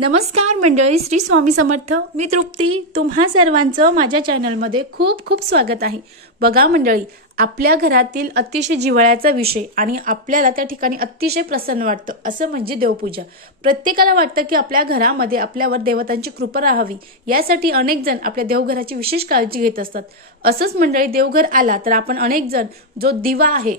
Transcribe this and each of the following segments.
नमस्कार मंडळी, श्री स्वामी समर्थ. मी तृप्ती, तुम्हा सर्वांचं माझ्या चॅनलमध्ये खूप खूप स्वागत आहे. बघा मंडळी, आपल्या घरातील अतिशय जिव्हाळ्याचा विषय आणि आपल्याला त्या ठिकाणी अतिशय प्रसन्न वाटतं असं म्हणजे देवपूजा. प्रत्येकाला वाटतं की आपल्या घरामध्ये आपल्यावर देवतांची कृपा राहावी, यासाठी अनेक जण आपल्या देवघराची विशेष काळजी घेत असतात. असंच मंडळी, देवघर आला तर आपण अनेक जण जो दिवा आहे,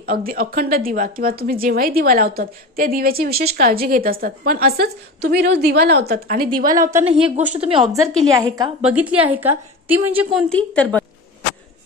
अगदी अखंड दिवा किंवा तुम्ही जेव्हाही दिवा लावतात त्या दिव्याची विशेष काळजी घेत असतात. पण असंच तुम्ही रोज दिवा लावतात आणि दिवा लावताना ही एक गोष्ट तुम्ही ऑब्झर्व केली आहे का, बघितली आहे का? ती म्हणजे कोणती?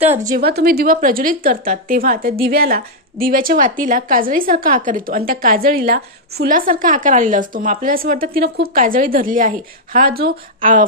तर जेव्हा तुम्ही दिवा प्रज्वलित करतात तेव्हा त्या दिव्याच्या वातीला काजळीसारखा आकार येतो आणि त्या काजळीला फुलासारखा आकार आलेला असतो. मग आपल्याला असं वाटतं तिनं खूप काजळी धरली आहे. हा जो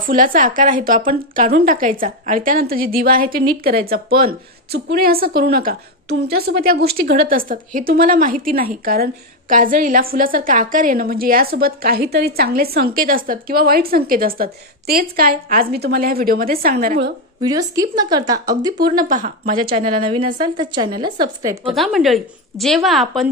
फुलाचा आकार आहे तो आपण काढून टाकायचा आणि त्यानंतर जे दिवा आहे ते नीट करायचा. पण चुकूनही असं करू नका. तुमच्यासोबत या गोष्टी घडत असतात हे तुम्हाला माहिती नाही, कारण काजळीला फुलासारखा आकार येणं म्हणजे यासोबत काहीतरी चांगले संकेत असतात किंवा वाईट संकेत असतात. तेच काय आज मी तुम्हाला या व्हिडिओमध्ये सांगणार आहे. व्हिडिओ स्किप न करता अगदी पूर्ण पहा. माझ्या चॅनलला नवीन असाल तर चॅनलला सबस्क्राईब करा. बघा मंडळी, जेव्हा आपण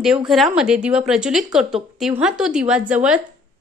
देवघरामध्ये दिवा प्रज्वलित करतो तेव्हा तो दिवा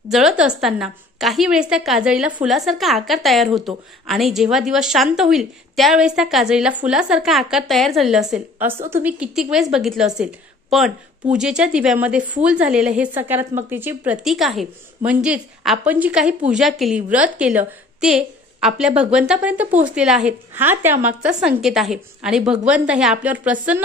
जळत असताना काही वेळेस त्या काजळीला फुलासारखा आकार तयार होतो आणि जेव्हा दिवा शांत होईल त्यावेळेस त्या काजळीला फुलासारखा आकार तयार झालेला असेल. असं तुम्ही कित्येक वेळेस बघितलं असेल. पण पूजेच्या दिव्यामध्ये फूल झालेलं हे सकारात्मकतेचे प्रतीक आहे. म्हणजेच आपण जी काही पूजा केली, व्रत केलं, ते आपल्या भगवंतापर्यंत पोहोचलेला आहे, हा त्यामागचा संकेत आहे. आणि भगवंत हे आपल्यावर प्रसन्न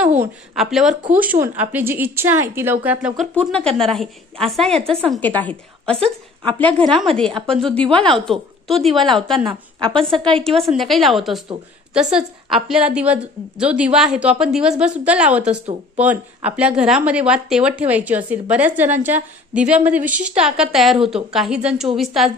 होऊन, आपल्यावर खुश होऊन आपली जी इच्छा आहे ती लवकरात लवकर पूर्ण करणार आहे, असा याचा संकेत आहे. असंच आपल्या घरामध्ये आपण जो दिवा लावतो तो दिवा लावताना आपण सकाळी किंवा संध्याकाळी लावत असतो. तसंच आपल्याला जो दिवा आहे तो आपण दिवसभर सुद्धा लावत असतो. पण आपल्या घरामध्ये वात तेवत ठेवायची असेल, बऱ्याच जणांच्या दिव्यामध्ये विशिष्ट आकार तयार होतो. काही जण 24 तास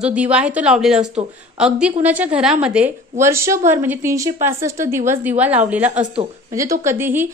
जो दिवा आहे तो लावलेला असतो. अगदी कुणाच्या घरामध्ये वर्षभर म्हणजे 365 दिवस दिवा लावलेला असतो. म्हणजे तो कधीही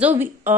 जो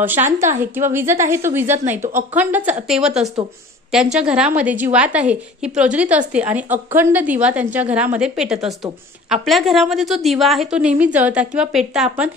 शांत आहे किंवा विजत आहे तो विजत नाही, तो अखंड तेवत असतो. त्यांच्या घरामध्ये जी वात आहे ही प्रज्वलित असते आणि अखंड दिवा त्यांच्या घरामध्ये पेटत असतो. आपल्या घरामध्ये जो दिवा आहे तो नेहमी जळता किंवा पेटता आपण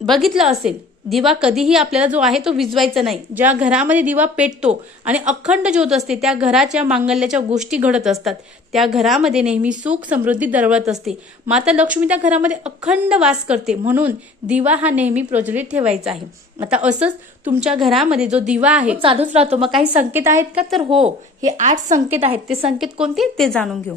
बघितलं असेल. दिवा कधीही आपल्याला जो आहे तो विझवायचा नाही. ज्या घरामध्ये दिवा पेटतो आणि अखंड ज्योत असते त्या घराच्या मांगल्याच्या गोष्टी घडत असतात. त्या घरामध्ये नेहमी सुख समृद्धी दरवळत असते. माता लक्ष्मी त्या घरामध्ये अखंड वास करते, म्हणून दिवा हा नेहमी प्रज्वलित ठेवायचा आहे. आता असंच तुमच्या घरामध्ये जो दिवा आहे चालूच राहतो. मग काही संकेत आहेत का? तर हो, हे 8 संकेत आहेत. ते संकेत कोणते ते जाणून घेऊ.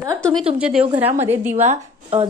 तर तुम्ही तुमच्या देवघरामध्ये दिवा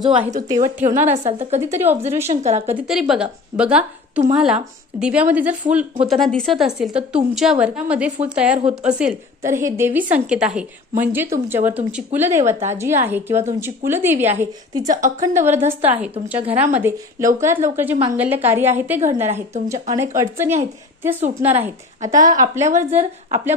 जो आहे तो तेवत ठेवणार असाल तर कधीतरी ऑब्झर्वेशन करा, कधीतरी बघा तुम्हाला दिव्यामध्ये जर फूल होताना दिसत असेल तर तुमच्यावर त्यामध्ये फूल तयार होत असेल तर हे देवी संकेत आहे. म्हणजे तुमच्यावर तुमची कुलदेवता जी आहे किंवा तुमची कुलदेवी आहे तिचं अखंड वरदहस्त आहे. तुमच्या घरामध्ये लवकरात लवकर जे मांगल्य कार्य आहे ते घडणार आहे. तुमच्या अनेक अडचणी आहेत ते सुटणार आहेत. आता आपल्यावर जर आपल्या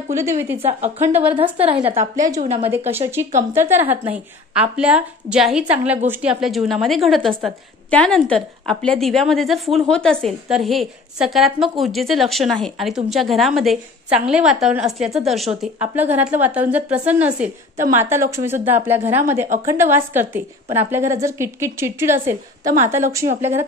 कुलदेवतेचा अखंड वरदहस्त राहिला तर आपल्या जीवनामध्ये कशाची कमतरता राहत नाही. आपल्या ज्याही चांगल्या गोष्टी आपल्या जीवनामध्ये घडत असतात. त्यानंतर आपल्या दिव्यामध्ये जर फूल होत असेल तर हे सकारात्मक ऊर्जेचे लक्षण आहे आणि तुमच्या घरामध्ये चांगले वातावरण असल्याचं दर्शवते. आपल्या घरातलं वातावरण जर प्रसन्न असेल तर माता लक्ष्मी सुद्धा आपल्या घरामध्ये अखंड वास करते. पण आपल्या घरात जर किटकिट चिडचिड असेल तर माता लक्ष्मी आपल्या घरात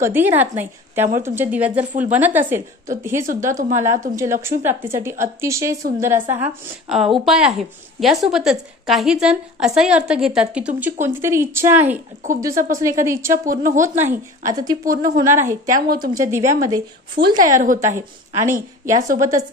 कधीही राहत नाही. त्यामुळे तुमच्या दिव्यात जर फूल बनत असेल तर हे सुद्धा तुम्हाला तुमच्या लक्ष्मी प्राप्तीसाठी अतिशय सुंदर असा हा उपाय आहे. यासोबतच काही जण असाही अर्थ घेतात की तुमची कोणती तरी इच्छा आहे, खूप दिवसापासून एखादी इच्छा पूर्ण होत नाही, आता ती पूर्ण होणार आहे. त्यामुळे तुमच्या दिव्यामध्ये फूल तयार होत आहे आणि यासोबतच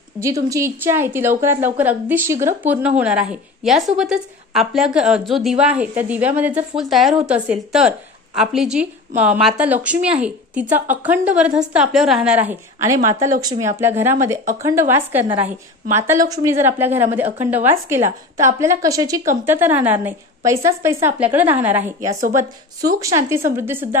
जी तुमची इच्छा आहे ती लवकरात लवकर अगदी शीघ्र पूर्ण होणार आहे. यासोबतच आपल्या जो दिवा आहे त्या दिव्यामध्ये जर फूल तयार होत असेल तर आपली जी माता लक्ष्मी आहे तिचा अखंड वरदहस्त आपल्यावर राहणार आहे आणि माता लक्ष्मी आपल्या घरामध्ये अखंड वास करणार आहे. माता लक्ष्मीने जर आपल्या घरामध्ये अखंड वास केला तर आपल्याला कशाची कमतरता राहणार नाही. पैसाच पैसा आपल्याकडे राहणार आहे. यासोबत सुख शांती समृद्धी सुद्धा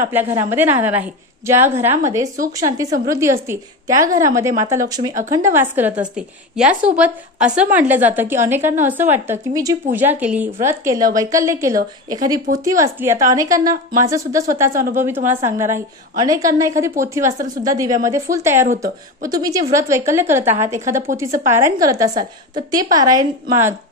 आपल्या घरामध्ये राहणार आहे. ज्या घरामध्ये सुख शांती समृद्धी असते त्या घरामध्ये माता लक्ष्मी अखंड वास करत असते. यासोबत असं मानलं जातं की अनेकांना असं वाटतं की मी जी पूजा केली, व्रत केलं, वैकल्य केलं, एखादी पोथी वाचली. आता अनेकांना, माझा सुद्धा स्वतःचा अनुभव मी तुम्हाला सांगणार आहे, अनेकांना एखादी पोथी वाचताना सुद्धा दिव्यामध्ये फूल तयार होतं. मग तुम्ही जे व्रत वैकल्य करत आहात, एखाद्या पोथीचं पारायण करत असाल तर ते पारायण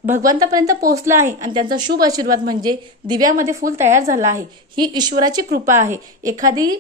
भगवंतापर्यंत पोहोचलं आहे आणि त्यांचा शुभ आशीर्वाद म्हणजे दिव्यामध्ये फूल तयार झाला आहे. ही ईश्वराची कृपा आहे. एखादी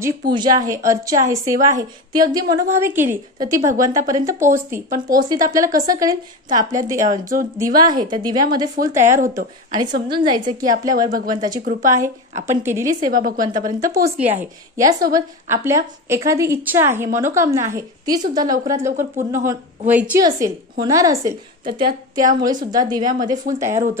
जी पूजा आहे, अर्चा आहे, सेवा आहे ती अगदी मनोभावे केली तर ती भगवंतापर्यंत पोहोचती. पण पोहोचली तर आपल्याला कसं कळेल, तर आपल्या जो दिवा आहे त्या दिव्यामध्ये फूल तयार होतं आणि समजून जायचं की आपल्यावर भगवंताची कृपा आहे, आपण केलेली सेवा भगवंतापर्यंत पोहोचली आहे. यासोबत आपल्या एखादी इच्छा आहे, मनोकामना आहे ती सुद्धा लवकरात लवकर पूर्ण व्हायची असेल, होणार असेल तर त्यामुळे सुद्धा दिव्यामध्ये फूल तयार होत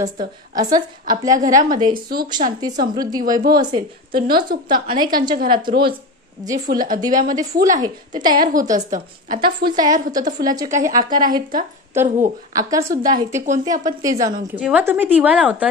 असतं. असंच आपल्या घरामध्ये सुख, शांती, समृद्धी, वैभव असेल तर न चुकता अनेकांच्या घरात रोज जे फुल दिव्यामध्ये फूल आहे ते तयार होत असतं. आता फूल तयार होतं तर फुलाचे काही आकार आहेत का, तर हो, आकार सुद्धा आहे. ते कोणते आपण ते जाणून घेऊ. जेव्हा तुम्ही दिवा लावता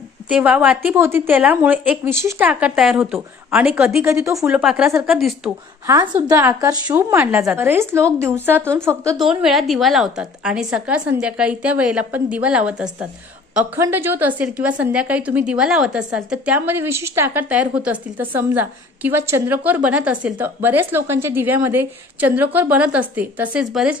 तेव्हा वातीभोवती तेलामुळे एक विशिष्ट आकार तयार होतो आणि कधी कधी तो फुलपाखरासारखा दिसतो. हा सुद्धा आकार शुभ मानला जातो. बरेच लोक दिवसातून फक्त 2 वेळा दिवा लावतात आणि सकाळ संध्याकाळी त्या वेळेला पण दिवा लावत असतात. अखंड ज्योत असेल किंवा संध्याकाळी तुम्ही दिवा लावत असाल तर त्यामध्ये विशिष्ट आकार तयार होत असतील तर समजा, किंवा चंद्रकोर बनत असेल तर बरेच लोकांच्या दिव्यामध्ये चंद्रकोर बनत असते. तसेच बरेच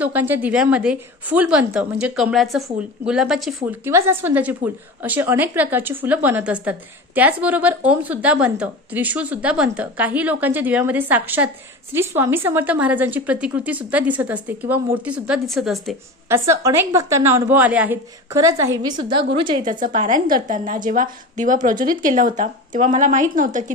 लोकांच्या दिव्यामध्ये फूल बनतं, म्हणजे कमळाचं फूल, गुलाबाचे फूल किंवा जास्वंदाचे फूल असे अनेक प्रकारची फुलं बनत असतात. त्याचबरोबर ओम सुद्धा बनतं, त्रिशूळ सुद्धा बनतं. काही लोकांच्या दिव्यामध्ये साक्षात श्री स्वामी समर्थ महाराजांची प्रतिकृती सुद्धा दिसत असते किंवा मूर्ती सुद्धा दिसत असते. असं अनेक भक्तांना अनुभव आले आहेत. खरंच आहे, मी सुद्धा गुरुचरित्राचं पारायण करताना जेव्हा दिवा प्रज्वलित केला होता तेव्हा मला माहित नव्हतं की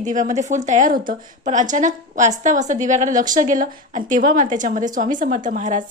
दिव्यामध्ये फूल तयार होतं. पण अचानक वाजता दिव्याकडे लक्ष गेलं आणि तेव्हा मला त्याच्यामध्ये स्वामी समर्थ महाराज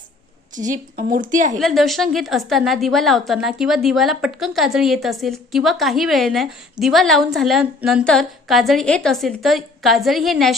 जी मूर्ती आहे तिला दर्शन घेत असताना, दिवा लावताना किंवा दिवाला पटकन काजळी येत असेल किंवा काही वेळेने दिवा लावून झाल्यानंतर काजळी येत असेल तर काजळी हे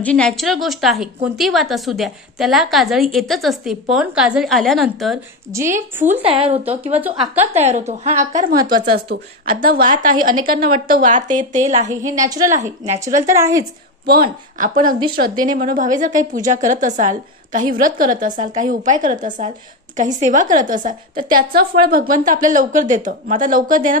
जी नॅचरल गोष्ट आहे, कोणतीही वात असू द्या त्याला काजळी येतच असते. पण काजळी आल्यानंतर जे फूल तयार होतं किंवा जो आकार तयार होतो हा आकार महत्वाचा असतो. आता वात आहे, अनेकांना वाटतं वात आहे, तेल आहे, हे नॅचरल आहे. नॅचरल तर आहेच, पण आपण अगदी श्रद्धेने मनोभावे जर काही पूजा करत असाल, काही व्रत करत असाल, काही उपाय करत असाल, काही सेवा करत असाल तर त्याचं फळ भगवंत आपल्याला लवकर देतं. मग आता लवकर देणार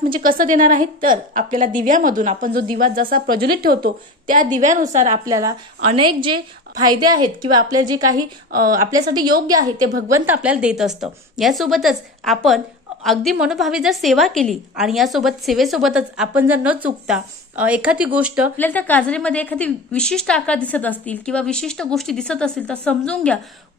म्हणजे कसं देणार आहे, तर आपल्याला दिव्यामधून आपण जो दिवा जसा प्रज्वलित ठेवतो त्या दिव्यानुसार आपल्याला अनेक जे फायदे आहेत किंवा आपल्याला जे काही आपल्यासाठी योग्य आहे ते भगवंत आपल्याला देत असतं. यासोबतच आपण अगदी मनोभावे जर सेवा केली आणि यासोबत सेवेसोबतच आपण जर न चुकता एखादी गोष्ट आपल्याला त्या काजळीमध्ये एखादी विशिष्ट आकार दिसत असतील किंवा विशिष्ट गोष्टी दिसत असतील तर समजून घ्या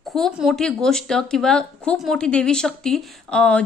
खूप मोठी गोष्ट किंवा खूप मोठी देवी शक्ती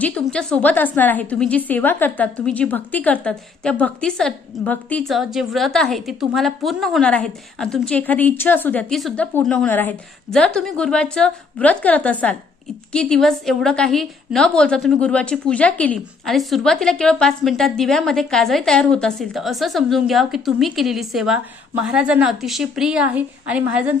जी तुमच्या सोबत असणार आहे. तुम्ही जी सेवा करतात, तुम्ही जी भक्ती करतात त्या भक्तीचं जे व्रत आहे ते तुम्हाला पूर्ण होणार आहेत आणि तुमची एखादी इच्छा असू द्या ती सुद्धा पूर्ण होणार आहेत. जर तुम्ही गुरुवारचं व्रत करत असाल, इतके दिवस एवढं काही न बोलता तुम्ही गुरुवारची पूजा केली आणि सुरुवातीला केवळ 5 मिनिटात दिव्यामध्ये काजळी तयार होत असेल तर असं समजून घ्या की तुम्ही केलेली सेवा महाराजांना अतिशय प्रिय आहे आणि महाराजांनी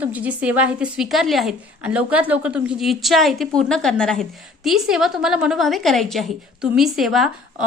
तुमची जी सेवा आहे ती स्वीकारली आहेत आणि लवकरात लवकर तुमची जी इच्छा आहे ती पूर्ण करणार आहेत. ती सेवा तुम्हाला मनोभावे करायची आहे. तुम्ही सेवा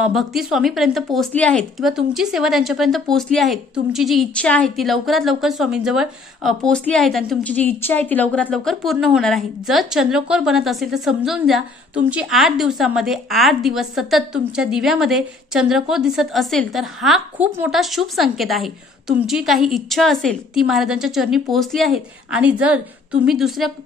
भक्ती स्वामीपर्यंत पोहोचली आहेत किंवा तुमची सेवा त्यांच्यापर्यंत पोहोचली आहे, तुमची जी इच्छा आहे ती लवकरात लवकर स्वामींजवळ पोहोचली आहेत आणि तुमची जी इच्छा आहे ती लवकरात लवकर पूर्ण होणार आहे. जर चंद्रकोर बनत असेल तर समजून द्या तुमची 8 दिवसामध्ये 8 दिवस सतत तुमच्या दिव्यामध्ये चंद्रकोर दिसत असेल तर हा खूप मोठा शुभ संकेत आहे. तुमची काही इच्छा असेल ती महाराजांच्या चरणी पोहोचली आहेत आणि जर तुम्ही दुसऱ्या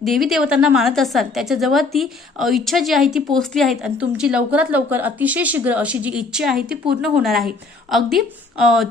देवी देवतांना मानत असाल त्याच्याजवळ ती इच्छा जी आहे ती पोहोचली आहेत आणि तुमची लवकरात लवकर अतिशय शीघ्र अशी जी इच्छा आहे ती पूर्ण होणार आहे. अगदी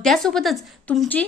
त्यासोबतच तुमची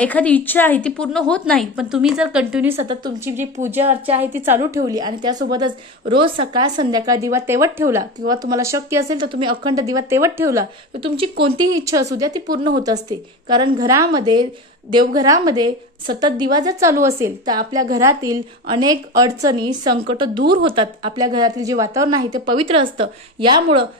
एखादी इच्छा आहे ती पूर्ण होत नाही, पण तुम्ही जर कंटिन्यू सतत तुमची जी पूजा अर्चा आहे ती चालू ठेवली आणि त्यासोबतच रोज सकाळ संध्याकाळ दिवा तेवत ठेवला किंवा तुम्हाला शक्य असेल तर तुम्ही अखंड दिवा तेवत ठेवला तर तुमची कोणतीही इच्छा असू द्या ती पूर्ण होत असते. कारण घरामध्ये, देवघरामध्ये सतत दिवा जर चालू असेल तर आपल्या घरातील अनेक अडचणी, संकट दूर होतात. आपल्या घरातील जे वातावरण आहे ते पवित्र असतं. यामुळं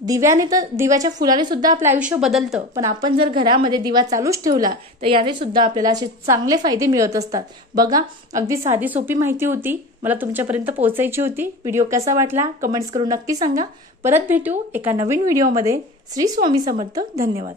दिव्याने तर दिव्याच्या फुलाने सुद्धा आपलं आयुष्य बदलतं, पण आपण जर घरामध्ये दिवा चालूच ठेवला तर याने सुद्धा आपल्याला असे चांगले फायदे मिळत असतात. बघा, अगदी साधी सोपी माहिती होती, मला तुमच्यापर्यंत पोहोचायची होती. व्हिडिओ कसा वाटला कमेंट्स करून नक्की सांगा. परत भेटू एका नवीन व्हिडिओमध्ये. श्री स्वामी समर्थ. धन्यवाद.